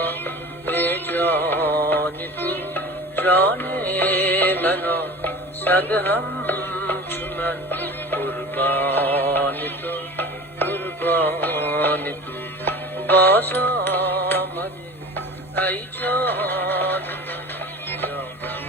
فدا ای جان تو جان منو صد همچو من قربان تو قربان تو باز آمدی ای جان من جانم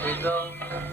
فدا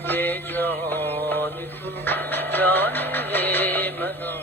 ای جان تو جان منو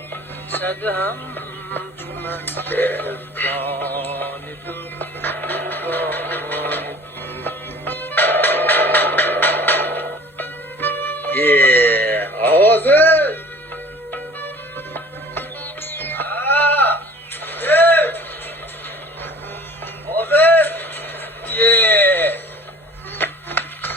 صد همچو من قربان تو قربان آوازه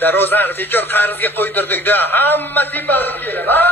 در روزن بیکار قرضga qo'ydirdik-da, hamma tepasi keladi, ha?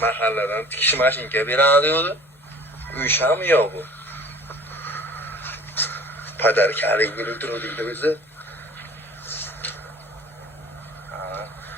Mahalladan tikish mashinka beradi edi. Uy ham yo'q bu. Padarkalik bo'lib turdik-da o'zi.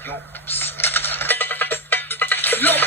Yo'q. Yo'q.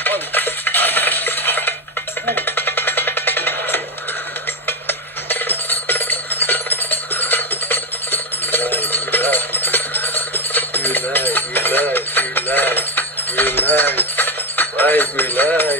Ay gülay.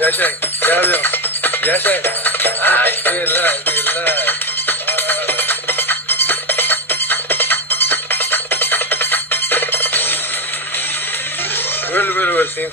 Yaşang. Geliyorum. Yaşang. Ay gülay. Öl sen.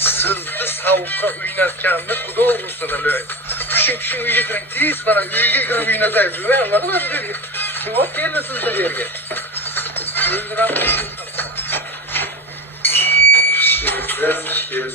Sizni savuqqa uynatganni xudo ursin aloy. Kushing uyga kiring, tez mana uyga kirib uynataysiz. Mana sizga. Kim keldi sizga yerga?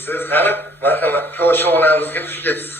Siz qarab, marhamat, ko'shovlarimizga xush kelibsiz.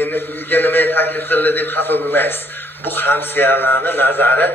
Endi uyga nima taklif qildi deb xafa bo'lmaysiz. Bu hamsiyalarning nazari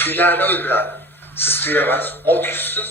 tuyani o'ldiradi. Siz tuya emas, ot yuzsiz,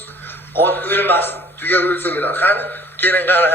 ot o'lmasin. Tuya o'lsa o'ladi. Qani, keling qara,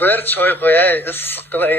bir choy qo'yay, issiq qilay.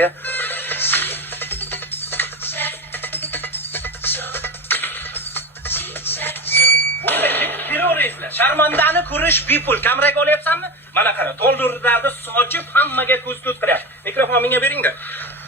Sharmandani ko'rish bepul. Kameraga olyapsanmi? Mana qara, to'ldirlarni sochib hammaga ko'z qilyapti. Mikrofon menga bering-da.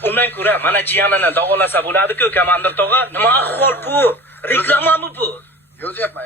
Undan ko'ra mana jiyanini davolasa bo'ladi-ku, komandir tog'a. Nima ahvol bu? Reklamami bu? Yozyapman.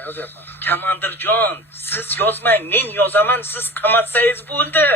Komandirjon, siz yozmang, men yozaman, siz qamatsangiz bo'ldi.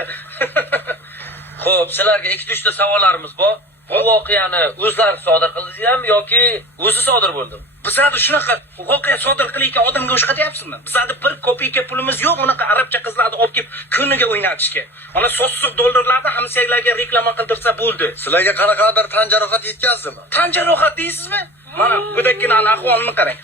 Xo'p, sizlarga 2-3 ta savollarimiz bor. Bu voqeani o'zlari sodir qildingizmi yoki o'zi sodir bo'ldimi? Bizada shunaqa voqea sodir qilayotgan odamga o'xshatyapsizmi? Bizada 1 kopeyka pulimiz yo'q, unaqa arabcha qizlarni olib kelib kuniga o'ynatishga. Mana so'ssiq dollarlarni hamsiyalarga reklama qildirsa bo'ldi. Sizlarga qanaqadir tan jarohat yetkazdimi? Tan jarohat deysizmi? Mana go'dakkinaning ahvolini qarang.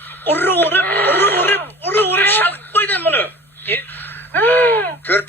Urib shalqib qo'ydim buni. Ko'rib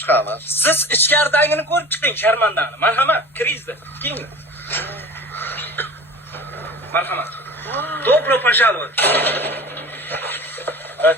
chiqamiz. Siz ichkaridagini ko'rib chiqing, sharmandani. Marhamat, kiringizda. Kenglar. Marhamat. Добро пожаловать.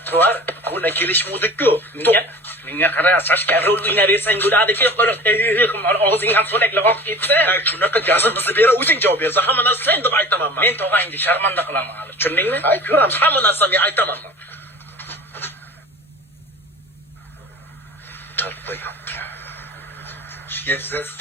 Tuvar, buna kelishmovdik-ku. Menga qara, sashka rol o'ynaversang bo'ladi-ku, og'zing ham so'lakla oq ketsa. Shunaqa gazimizni bera, o'zing javob bersa, hamma narsa sen deb aytaman men. Men tog'angni sharmanda qilaman hali. Tushundingmi? Ay, ko'ramiz, hamma narsani men aytaman men.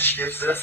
Shkepsiz.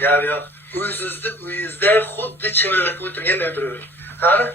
Yo'q. O'zingizni uyingizda xuddi chimillikda o'tirganda o'tiravering. Qani?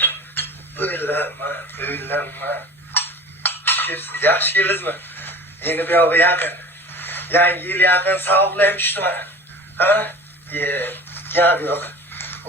O'ylanma. Shkepsiz, yaxshi keldingizmi? Endi bu yoqqa yaqin. Yangi yil yaqin savoblar ham tushdi mana. Qani? Gap yo'q.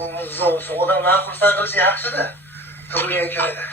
O'zingiz odamlarni xursand qilish yaxshi-da. Tug'ilgan kunida.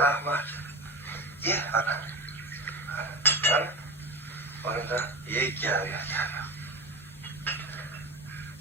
Rahmat. Ana. Orada gap yo'q.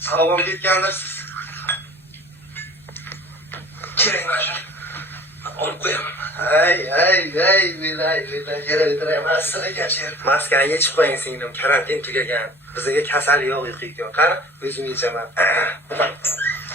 Savobim ketgandirsiz. Keling mana. Olib qo'yaman. Bilay, yere o'tirayman. Maskani yechib qo'ying singlim, karantin tugagan. Bizga kasal yo'q, uyqu yo'q. Qani, o'zim yechaman.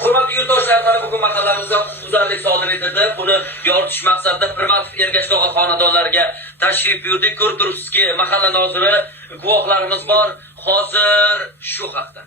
Hurmatli yurtdoshlar, mana bugun mahallamizda huquqbuzarlik sodir etildi. Buni yoritish maqsadida Primatov Ergashtog'a xonadonlariga tashrif buyurdik. Ko'rib turibsizki, mahalla noziri, guvohlarimiz bor. Hozir shu haqda.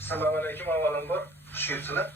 Assalomu alaykum, avvalambor. Xush kelibsizlar.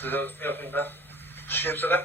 Siz o'zib yo'qinglar. Xush kelibsizlar.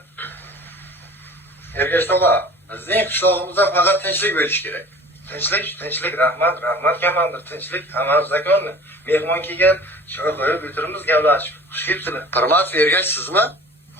Ergash tog'a, bizning qishlog'imizda faqat tinchlik bo'lishi kerak. Tinchlik, rahmat, komandir, tinchlik, hammamiz zakonni. Mehmon kelgan, choy qo'yib o'tiramiz, gaplashib. Xush kelibsizlar. Hurmat Ergash sizmi?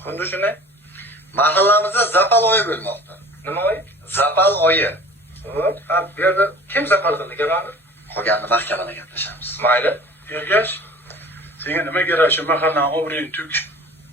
Xuddi shunday. Mahallamizda zapal oyi bo'lmoqda. Nima oy? Zapal oyi. Xo'p, ha, bu yerda kim zapal qildi, komandir? Qolganini mahkamada gaplashamiz. Mayli. Ergash, senga nima kerak shu mahallan obro'ying tuk.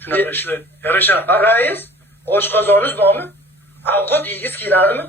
Shunaqa ishlar yarashadi. Ha, rais, oshqozoningiz bormi? Avqat yegiz keladimi?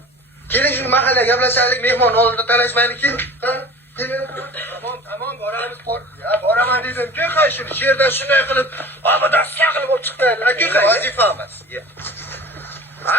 Keling shu mahallaga gaplashaylik, mehmon oldida talashmaylik. Keling. Ha? Keling. Tamam, boramiz. Ya, boraman dedim. Ku qayshini sherdan shunday qilib, obadasiga qilib olib chiqdi. Ku qayshi? Vazifamiz.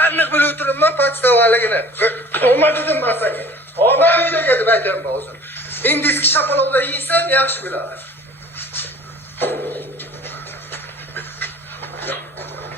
Aniq bilib o'tiribman podstavaligini. Nima dedim men senga? Omma uydaga deb aytyapman o'zim. Indiski shapalovda yeysan yaxshi bo'ladi.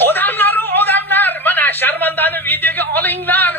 Odamlar, mana sharmandani videoga olinglar.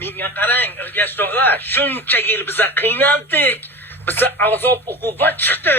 Menga qarang, Ergash tog'a, shuncha yil biza qiynaldik. Biza azob uqubat chiqdi.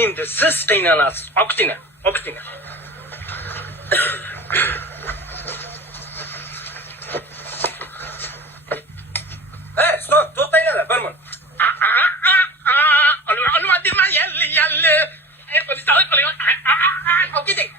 Endi siz qiynalasiz. Oqitinglar. Stop, to'xtanglar, bir minut. Olma dema, yalli. Qo'lingni qiling. Oqiting.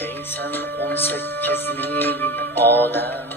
Keysan 18 ming odam,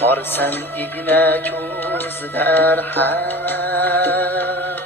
borsan igna ko'zlar ham,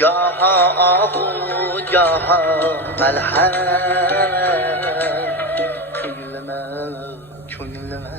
goho ohu goho malham, ko'nglim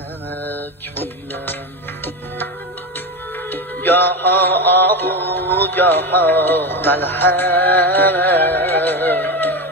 goho ohu goho malham,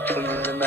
ko'nglim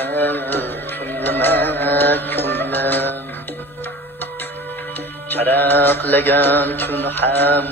charaqlagan kun ham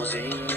o'zing,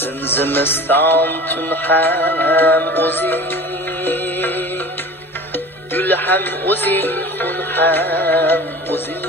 zimzimiston tun ham o'zing, gul ham o'zing, xun ham o'zing,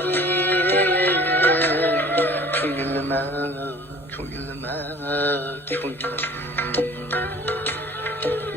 ko'nglim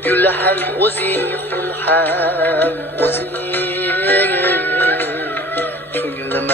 gul ham o'zing, xul ham o'zing, ko'nglim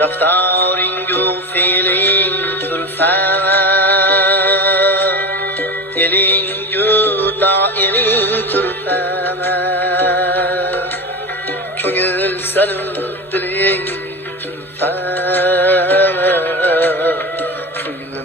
raftoringu fe'ling turfan, elingu doiring turfan, ko'ngil salim diling turfan, ko'nglim.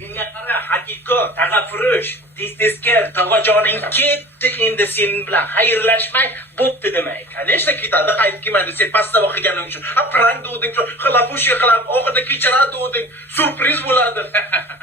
Menga qara, haqiqat, tag'afurush, tez-tezkir, tog'ajoning ketdi, endi sen bilan xayrlashmay bo'pti demak. Конечно, ketadi, qaytib kelmaydi. Sen pastda o'qiganing uchun. Prank degding, xalapushi qilib, oxirida kechiradi degding, surpriz bo'ladi.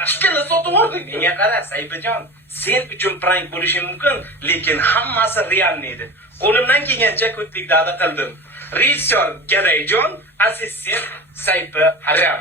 Ikkala sotib yording. Menga qara, Sayfijon, sen uchun prank bo'lishi mumkin, lekin hammasi real edi. Qo'limdan kelgancha ko'tlik da'da qildim. Rejissor Garayjon, assistent Sayfi Haram.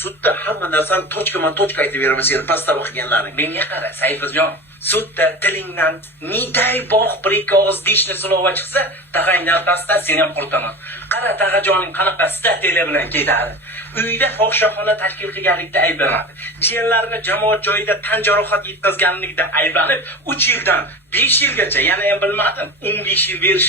Sudda hamma narsani tochka aytib beraman sen pastda o'qiganlaring. Menga qara, Sayfijon, sudda tilingdan niday bog' prikoz dishni silova chiqsa, tag'angdan pastda sen ham qurtaman. Qara, tag'ajoning qanaqa statiylar bilan ketadi. Uyda fohishaxona tashkil qilganlikda ayblanadi. Jiyanlarini jamoat joyida tan jarohat yetkazganlikda ayblanib, 3 yildan 5 yilgacha, yana ham bilmadim, 15 yil berish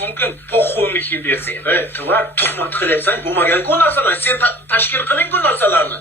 mumkin. Po'xo'y 15 yil bersa. Tuvar, tuhmat qilyapsan, bo'lmagan-ku narsalarni sen tashkil qiling-ku narsalarni.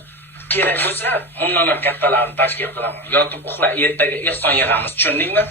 Kerak bo'lsa, bundan ham kattalarni tashkil qilaman. Yotib uxla, ertaga ehson yig'amiz, tushundingmi?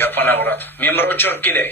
Yoponaveradi. Men bir o'chirib kelay.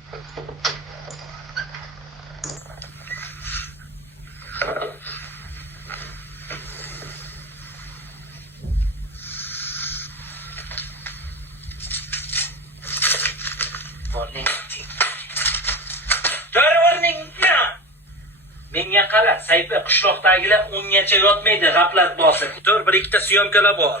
qara, Sayfi qishloqdagilar ungacha yotmaydi, g'aflat bosib. Tur, bir ikkita syomkalar bor.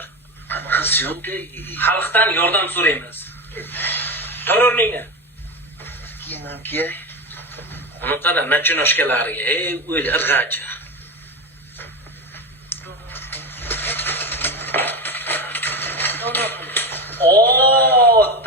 Qanaqa syomka? Xalqdan yordam so'raymiz. Tur o'rningdan. Kiyimam kiyay. Uni qara, nachinoshkalariga, o'l irg'achi.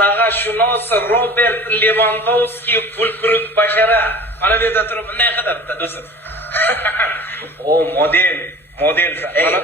Tag'ashunos Robert Lewandowski fulkurut bashara. Mana bu yerda turib, bunday qidiribdi do'stim. Model. Mana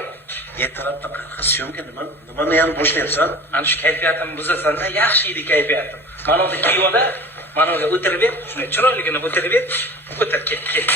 Ertalabda qanaqa syomka nimani yana boshlayapsan? ana shu kayfiyatimni buzasan-da, yaxshi edi kayfiyatim. Mana bu kiyoda, mana bu o'tirib ber, shunday chiroyligina o'tirib ber. O'tir, ket.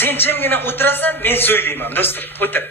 Sen jimgina o'tirasan, men so'ylayman, do'stim. O'tir.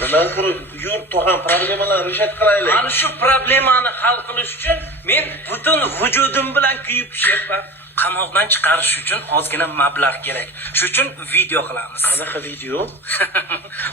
Bundan ko'ra yur tog'am problemalarni reshat qilaylik. Ana shu problemani hal qilish uchun men butun vujudim bilan kuyib pishyapman. Qamoqdan chiqarish uchun ozgina mablag' kerak. Shuning uchun video qilamiz. Qanaqa video?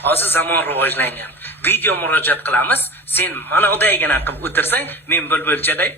Hozir zamon rivojlangan. Video murojaat qilamiz. Sen mana udaygina qilib o'tirsang, men bulbulchaday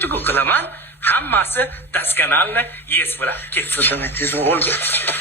chuku qilaman. Hammasi daskanalni yes bo'ladi. Ketsin, tezroq ol.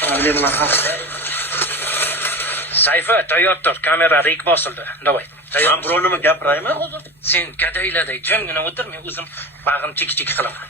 Problemalar hal qilay. Sayfa, tayyor tur. Kamera rik bosildi. Davay. Men biror nima gapiraymi hozir? Sen gadayladay jimgina o'tir, men o'zim bag'im chik qilaman.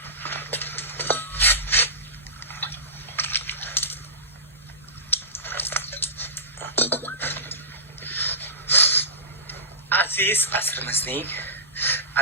Aziz asrimizning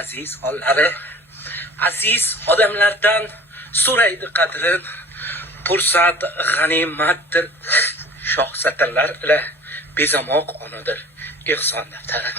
aziz ollari, aziz odamlardan so'raydi qadrin, fursat g'animatdir, shoh satrlar ila bezamoq onadir, ehson daftarin.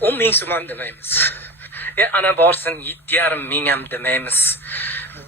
10 ming so'm ham demaymiz. Ana borsin 7,5 ming ham demaymiz.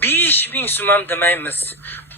5 ming so'm ham demaymiz.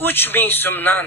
3 ming so'mdan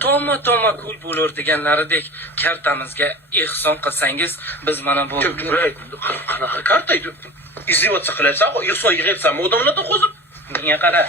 toma kul bo'lur deganlaridek kartamizga ehson qilsangiz, biz mana bu Qanaqa karta? Izdivotsiya qilyapsan, ehson yig'yapsanmi odamlardan qo'zib? menga qara,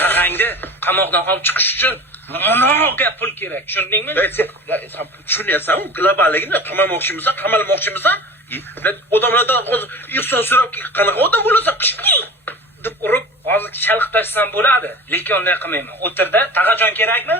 tag'angni qamoqdan olib chiqish uchun munoga pul kerak, tushundingmi? Sen tushunyapsanmi? Globalligini qamalmoqchimisan? Odamlardan qo'zib ehson so'rab, qanaqa odam bo'lasan? deb urib, hozir chalqitashsam bo'ladi, lekin unday qilmayman. O'tirda, tag'ajon kerakmi?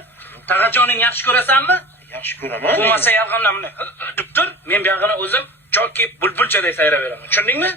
Tag'ajoning yaxshi ko'rasanmi? Yaxshi ko'raman. Bo'lmasa yolg'ondan bunday deb tur, men bu yog'ini o'zim choki bulbulchaday sayrab beraman. Tushundingmi?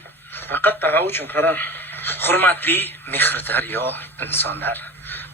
Faqat tag'a uchun qara. Hurmatli mehrdaryo insonlar,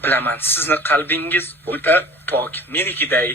bilaman sizni qalbingiz o'ta pok, menikiday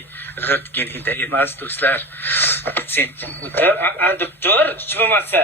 g'irtginiday emas do'stlar. Sen o'tir, deb tur, hech bo'lmasa.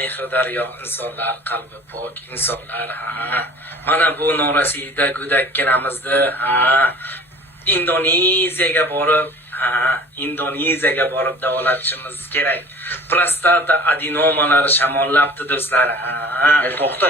Mehrdaryo insonlar, qalbi pok insonlar, mana bu norasida go'dakkinamizni, Indoneziyaga borib davolatishimiz kerak. Prostata adenomalari shamollabdi do'stlar. To'xta,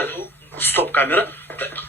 stop kamera.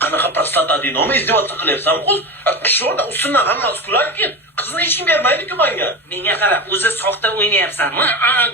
Qanaqa prostata adenoma izdivotsiya qilyapsan qo'z? Kishorda ustidan hammasi kularki, qizni hech kim bermaydi-ku menga. Menga qara, o'zi soxta o'ynayapsan.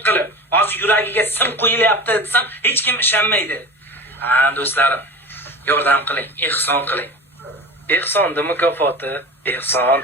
Qilib, hozir yuragiga sim qo'yilyapti desam, hech kim ishonmaydi. Do'stlarim, yordam qiling, ehson qiling. Ehsonni mukofoti, ehson.